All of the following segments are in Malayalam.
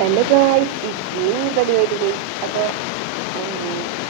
ഹലോ ഗായ്സ്, ഈ പരിപാടി അപ്പോൾ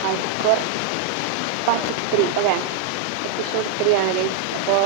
ഹൈസ്കോർ പാർട്ട് 3 ഓക്കെ എപ്പിസോഡ് 3 ആണ് ഗൈസ്. അപ്പോൾ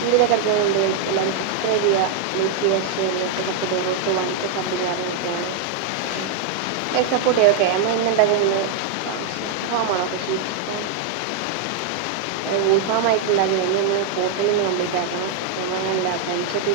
വീഡിയോ കിടക്കുന്നുണ്ട്. എല്ലാവരും സബ്സ്ക്രൈബ് ചെയ്യുക, ലൈക്ക് ചെയ്യുക, ഷെയർ ചെയ്യുക, സപ്പോർട്ട് ചെയ്യുക. വണിക്ക് കമ്പനി ആണെന്നൊക്കെയാണ് സപ്പോർട്ട് ചെയ്യുക. ഓക്കെ, നമ്മൾ ഇന്നുണ്ടാക്കുന്നത് ഫാമാണോ? കൃഷി ഫാമായിട്ടുണ്ടാക്കുന്നത് ഇനി നമ്മൾ ഹോട്ടലിൽ നിന്ന് കംപ്ലീറ്റ് ആക്കണം. നമ്മളല്ല ഫ്രണ്ട്സൊക്കെ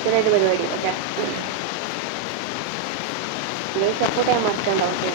സ്ഥിരമായിട്ട് പരിപാടി. ഓക്കെ, നിങ്ങൾ സപ്പോർട്ട് ചെയ്യാൻ മറക്കണ്ട. ഓക്കെ,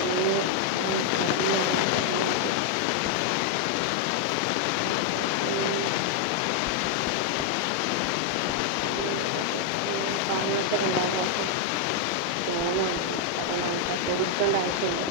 ചോദിക്കേണ്ട ആവശ്യമില്ല.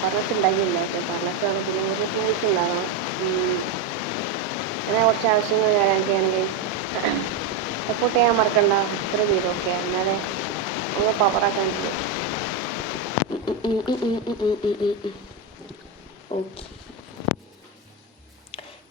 ഫർണസ് ഉണ്ടാക്കിയില്ല. ഓക്കെ, ഫർണസാണ്. പിന്നെ കുറച്ച് ടൂൾസ് ഉണ്ടാകണം. അങ്ങനെ കുറച്ച് ആവശ്യങ്ങൾ കാര്യമൊക്കെയാണെങ്കിൽ സപ്പോർട്ട് ചെയ്യാൻ മറക്കണ്ട. സബ്സ്ക്രൈബ് ചെയ്തു. ഓക്കെ, എന്നാലേ ഒന്ന് പവറാക്കാൻ പറ്റും. ഓക്കെ,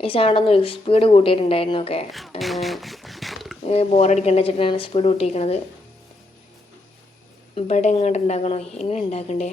ഈ സാധനം സ്പീഡ് കൂട്ടിയിട്ടുണ്ടായിരുന്നു. ഓക്കെ, ബോറടിക്കേണ്ട വെച്ചിട്ടാണ് സ്പീഡ് കൂട്ടിയിരിക്കണത്. ഇവിടെ എങ്ങോട്ട് ഉണ്ടാക്കണോ? എങ്ങനെ ഉണ്ടാക്കണ്ടേ?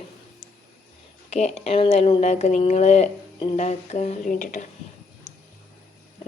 ഓക്കെ, ഞാനെന്തായാലും ഉണ്ടാക്കുക. നിങ്ങൾ ഉണ്ടാക്കാൻ വേണ്ടിയിട്ട്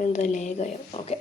എന്താ ലേഗായോ? ഓക്കെ,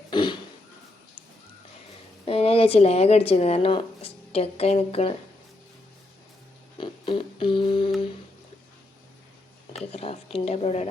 ഞാൻ ചേച്ചി ലേഗ് അടിച്ചത് കാരണം സ്റ്റക്കായി നിൽക്കണം. ഓക്കെ, ക്രാഫ്റ്റിൻ്റെ അവിടെ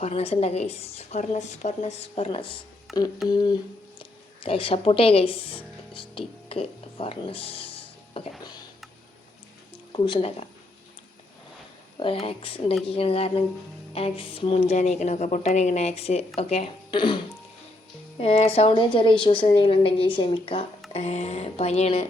ഫർണസ് ഉണ്ടാക്കുക. ഫർണസ് ഗൈസ്, സപ്പോർട്ട് ചെയ്യുക guys. Stick, furnace. Okay, tools ഉണ്ടാക്കാം. ഒരു ആക്സ് ഉണ്ടാക്കിയിരിക്കണം. കാരണം ആക്സ് മുഞ്ചാനേക്കണം. ഓക്കെ, പൊട്ടാനേക്കണം ആക്സ്. ഓക്കെ, സൗണ്ടിന് ചെറിയ ഇഷ്യൂസ് എന്തെങ്കിലും ഉണ്ടെങ്കിൽ ക്ഷമിക്കുക. പനിയാണ്.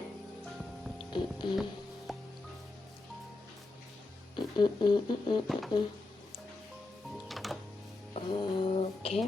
ഓക്കെ,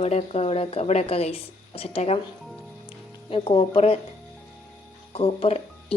ഇവിടെയൊക്കെ ഗൈസ് സെറ്റാക്കാം. കോപ്പർ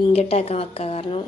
ഇങ്കട്ടാക്കാൻ വെക്കാം. കാരണം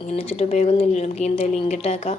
ഇങ്ങനെ വെച്ചിട്ട് ഉപയോഗമൊന്നുമില്ല. നമുക്ക് എന്തായാലും ഇങ്കട്ടാക്കാം.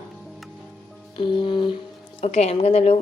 ഓക്കെ, നമുക്ക് എന്തായാലും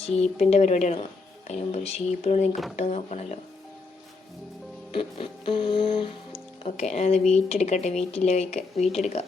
ഷീപ്പിൻ്റെ പരിപാടി തുടങ്ങാം. അതിന് മുമ്പ് ഒരു ഷീപ്പിനോട് നിങ്ങൾക്ക് കിട്ടുമെന്ന് നോക്കണമല്ലോ. ഓക്കെ, ഞാനത് വെയിറ്റ് എടുക്കട്ടെ. വെയിറ്റ് എടുക്കാം.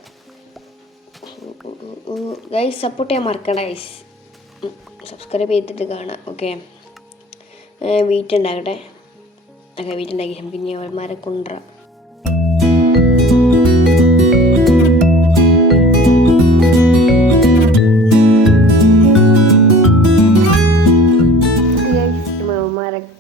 ഗൈസ്, സപ്പോർട്ട് ചെയ്യാൻ മറക്കണ്ട ഗൈസ്. സബ്സ്ക്രൈബ് ചെയ്തിട്ട് കാണാം. ഓക്കെ, വെയിറ്റ് ഉണ്ടാക്കട്ടെ. ഓക്കെ, വെയിറ്റ് ഉണ്ടാക്കി നമുക്ക് ഇനി അവന്മാരെ കൊണ്ടുവരാം.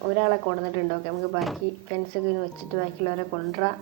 ഒരാളെ കൊണ്ടുവന്നിട്ടുണ്ട്. ഓക്കെ, നമുക്ക് ബാക്കി ഫെൻസൊക്കെ വെച്ചിട്ട് ബാക്കിയുള്ളവരെ കൊണ്ടുവരാം.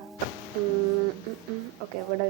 ഓക്കെ, ഇവിടെ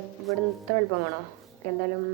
ഇത്ര വലിപ്പം വേണോ? ഓക്കെ, എന്തായാലും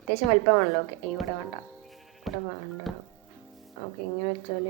അത്യാവശ്യം വലിപ്പമാണല്ലോ. ഓക്കെ, ഇവിടെ വേണ്ട. ഓക്കെ, ഇങ്ങനെ വെച്ചാൽ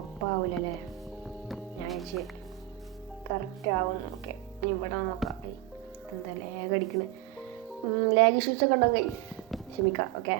ഒപ്പാവൂലല്ലേ? ഞാൻ വെച്ച് കറക്റ്റ് ആവുന്നു. ഓക്കെ, ഇനി ഇവിടെ നോക്കാം. എന്താ ലാഗ് അടിക്കണേ? ലാഗ് ഇഷ്യൂസൊക്കെ ഉണ്ടോ ഗൈസ്? ക്ഷമിക്കാം. ഓക്കെ,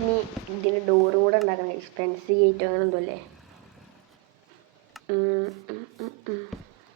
ഇനി ഇതിൻ്റെ ഡോറും കൂടെ ഉണ്ടാക്കണം. ഫെൻസി ഗേറ്റോ അങ്ങനെ എന്തോ അല്ലേ?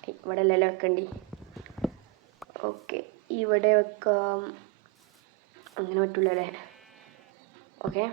ഇവിടെ അല്ലല്ലോ വെക്കണ്ടി. ഓക്കെ, ഇവിടെ വെക്കാം. അങ്ങനെ പറ്റൂലല്ലേ? ഓക്കെ,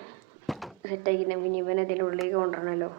സെറ്റാക്കിയിട്ട് നമുക്ക് ഇനി ഇവനെ ഇതിൻ്റെ ഉള്ളിലേക്ക് കൊണ്ടുവരണമല്ലോ.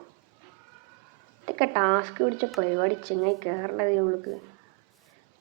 ഇതൊക്കെ ടാസ്ക് പിടിച്ച പരിപാടി. ചെങ്ങായി കയറേണ്ടതിനുള്ളിലേക്ക്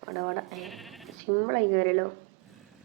വട സിമ്പിളായി കയറിയല്ലോ.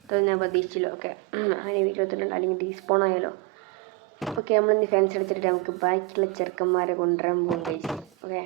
അതൊന്നും ഞാൻ പ്രതീക്ഷിച്ചല്ലോ. ഓക്കെ, അങ്ങനെ 22 അല്ലെങ്കിൽ ഡീസ്പോൺ ആയാലോ. ഓക്കെ, നമ്മളിന്ന് ഫാൻസ് എടുത്തിട്ട് നമുക്ക് ബാക്കിയുള്ള ചെറുക്കന്മാരെ കൊണ്ടുവരാൻ പോകും ഗൈസ്. ഓക്കെ,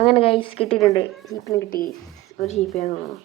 അങ്ങനെ ഗൈസ് കിട്ടിയിട്ടുണ്ട്. ഷീപ്പിന് കിട്ടി ഗൈസ്. ഒരു ഷീപ്പിനാന്ന് തോന്നുന്നു.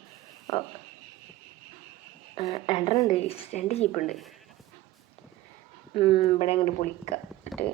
രണ്ടെണ്ണം ഉണ്ട് ഗൈസ്. 2 ഷീപ്പുണ്ട്. ഇവിടെ അങ്ങോട്ട് പൊളിക്കുക. എന്നിട്ട്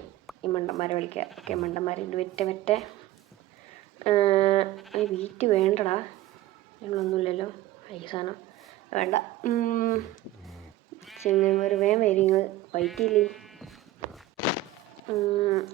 ഈ മണ്ടന്മാരെ വിളിക്കുക. ഓക്കെ, മണ്ടന്മാരെ വെറ്റ വീറ്റ് വേണ്ടടാ. ഞങ്ങളൊന്നുമില്ലല്ലോ. ഈ സാധനം വേണ്ട. ചെങ്ങന്മാർ വേഗം വരിങ്ങൾ വൈറ്റില്ലേ?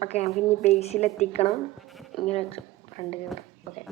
ഓക്കെ നമുക്ക് ഇനി ബേസിലെത്തിക്കണം. ഇങ്ങനെ വെച്ചു ഫ്രണ്ട് ക്യാമറ. ഓക്കെ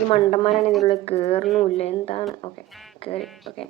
ഈ മണ്ടന്മാരാണ് ഇതിലുള്ള കയറണമില്ല എന്താണ്. ഓക്കെ കയറി. ഓക്കെ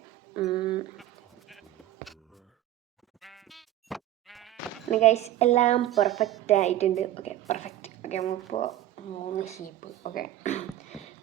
ഗൈസ് എല്ലാം പെർഫെക്റ്റ് ആയിട്ടുണ്ട്. Okay perfect. ഓക്കെ നമ്മളിപ്പോൾ 3 ഷീപ്പ്. ഓക്കെ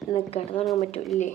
ഇന്ന് കിടന്നു തുടങ്ങാൻ പറ്റൂല്ലേ?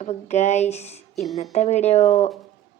അപ്പോൾ ഗൈസ് ഇന്നത്തെ വീഡിയോ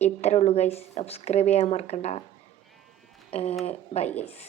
ഇത്രേ ഉള്ളൂ ഗൈസ്. സബ്സ്ക്രൈബ് ചെയ്യാൻ മറക്കണ്ട. Bye guys.